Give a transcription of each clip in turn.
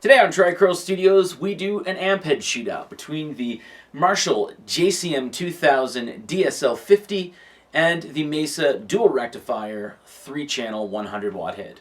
Today on Tricrow Studios, we do an amp head shootout between the Marshall JCM 2000 DSL 50 and the Mesa Dual Rectifier 3-channel 100 watt head.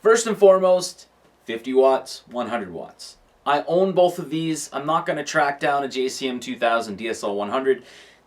First and foremost, 50 watts, 100 watts. I own both of these. I'm not going to track down a JCM 2000 DSL 100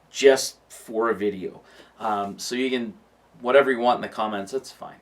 just for a video. So you can, whatever you want in the comments, that's fine.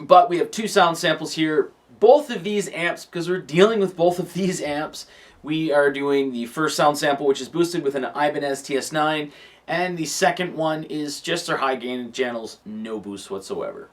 But we have two sound samples here. Both of these amps, because we're dealing with both of these amps, we are doing the first sound sample, which is boosted with an Ibanez TS9, and the second one is just our high gain channels, no boost whatsoever.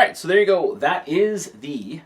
Alright, so there you go. That is the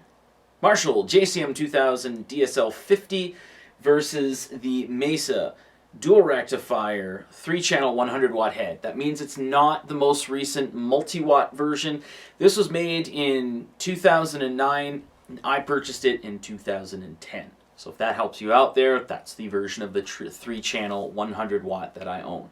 Marshall JCM 2000 DSL 50 versus the Mesa dual rectifier 3-channel 100-watt head. That means it's not the most recent multi-watt version. This was made in 2009. I purchased it in 2010. So if that helps you out there, that's the version of the 3-channel 100-watt that I own.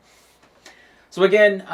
So again,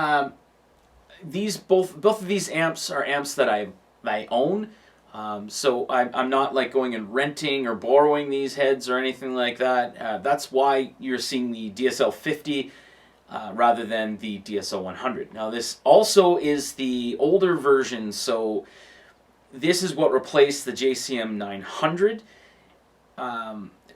both of these amps are amps that I own. So I'm not like going and renting or borrowing these heads or anything like that. That's why you're seeing the DSL 50 rather than the DSL 100. Now this also is the older version, so this is what replaced the JCM 900.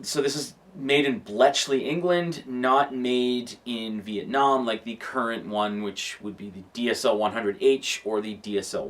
So this is made in Bletchley, England, not made in Vietnam like the current one, which would be the DSL 100H or the DSL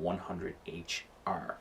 100HR.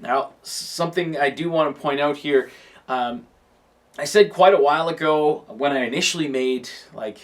Now, something I do want to point out here, I said quite a while ago when I initially made, like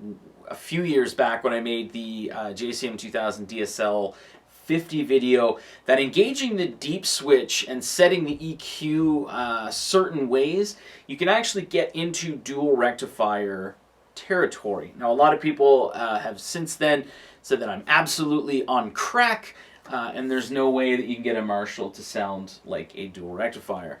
a few years back when I made the JCM 2000 DSL 50 video, that engaging the deep switch and setting the EQ certain ways, you can actually get into dual rectifier territory. Now, a lot of people have since then said that I'm absolutely on crack, and there's no way that you can get a Marshall to sound like a dual rectifier.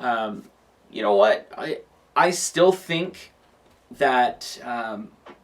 You know what? I still think that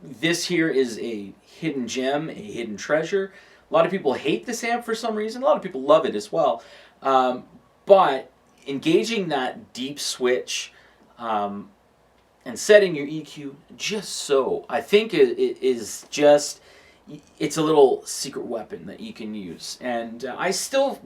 this here is a hidden gem, a hidden treasure. A lot of people hate this amp for some reason. A lot of people love it as well. But engaging that deep switch and setting your EQ just so, I think it is just, it's a little secret weapon that you can use. And I still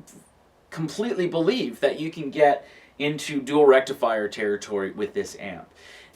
completely believe that you can get into dual rectifier territory with this amp.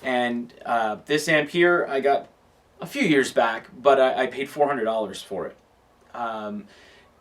And this amp here I got a few years back, but I paid $400 for it.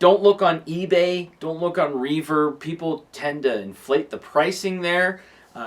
Don't look on eBay, don't look on Reverb. People tend to inflate the pricing there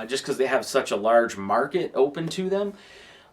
just because they have such a large market open to them.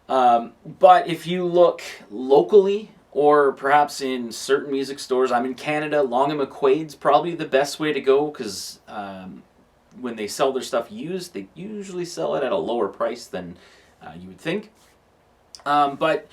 But if you look locally or perhaps in certain music stores, I'm in Canada, Long and McQuaid's probably the best way to go because when they sell their stuff used, they usually sell it at a lower price than you would think. But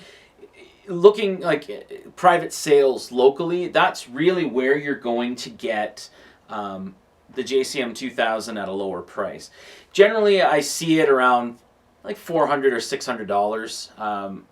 looking like private sales locally, that's really where you're going to get the JCM 2000 at a lower price. Generally, I see it around like $400 or $600.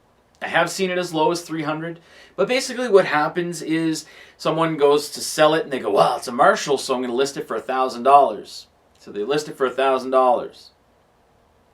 I have seen it as low as $300. But basically what happens is someone goes to sell it and they go, well, it's a Marshall, so I'm going to list it for $1,000. So they list it for $1,000.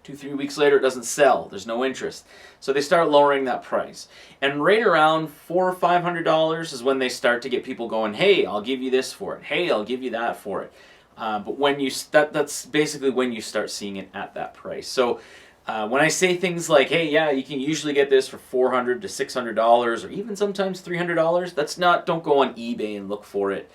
2-3 weeks later, it doesn't sell. There's no interest. So they start lowering that price. And right around $400 or $500 is when they start to get people going, hey, I'll give you this for it. Hey, I'll give you that for it. But when you that's basically when you start seeing it at that price. So when I say things like, hey, yeah, you can usually get this for $400 to $600 or even sometimes $300, that's not, don't go on eBay and look for it.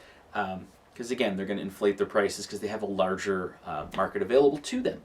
Because again, they're going to inflate their prices because they have a larger market available to them.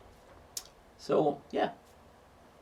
So, yeah.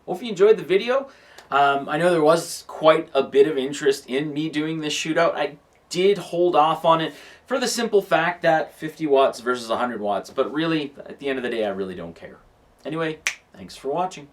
Hope you enjoyed the video. I know there was quite a bit of interest in me doing this shootout. I did hold off on it for the simple fact that 50 watts versus 100 watts. But really, at the end of the day, I really don't care. Anyway, thanks for watching.